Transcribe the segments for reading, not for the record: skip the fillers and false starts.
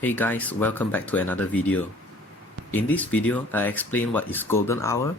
Hey guys, welcome back to another video. In this video, I explain what is golden hour,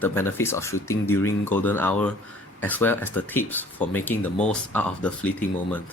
the benefits of shooting during golden hour, as well as the tips for making the most out of the fleeting moment.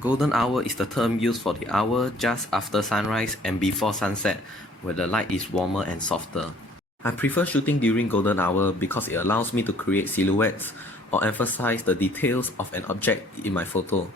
Golden hour is the term used for the hour just after sunrise and before sunset, where the light is warmer and softer. I prefer shooting during golden hour because it allows me to create silhouettes or emphasize the details of an object in my photo.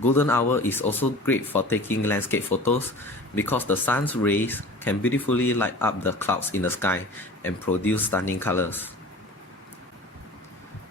Golden hour is also great for taking landscape photos because the sun's rays can beautifully light up the clouds in the sky and produce stunning colors.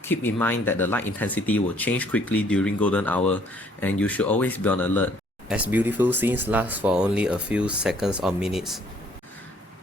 Keep in mind that the light intensity will change quickly during golden hour and you should always be on alert, as beautiful scenes last for only a few seconds or minutes.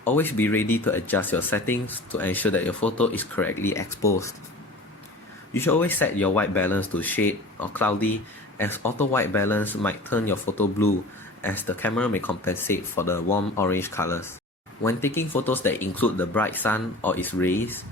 Always be ready to adjust your settings to ensure that your photo is correctly exposed. You should always set your white balance to shade or cloudy, as auto white balance might turn your photo blue, as the camera may compensate for the warm orange colors. When taking photos that include the bright sun or its rays,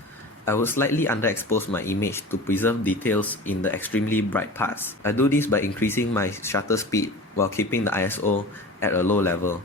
I will slightly underexpose my image to preserve details in the extremely bright parts. I do this by increasing my shutter speed while keeping the ISO at a low level.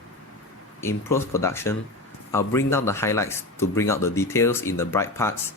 In post-production, I'll bring down the highlights to bring out the details in the bright parts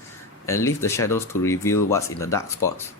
and leave the shadows to reveal what's in the dark spots.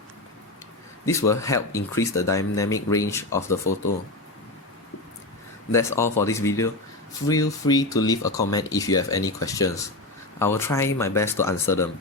This will help increase the dynamic range of the photo. That's all for this video. Feel free to leave a comment if you have any questions. I will try my best to answer them.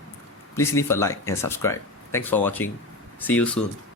Please leave a like and subscribe. Thanks for watching. See you soon.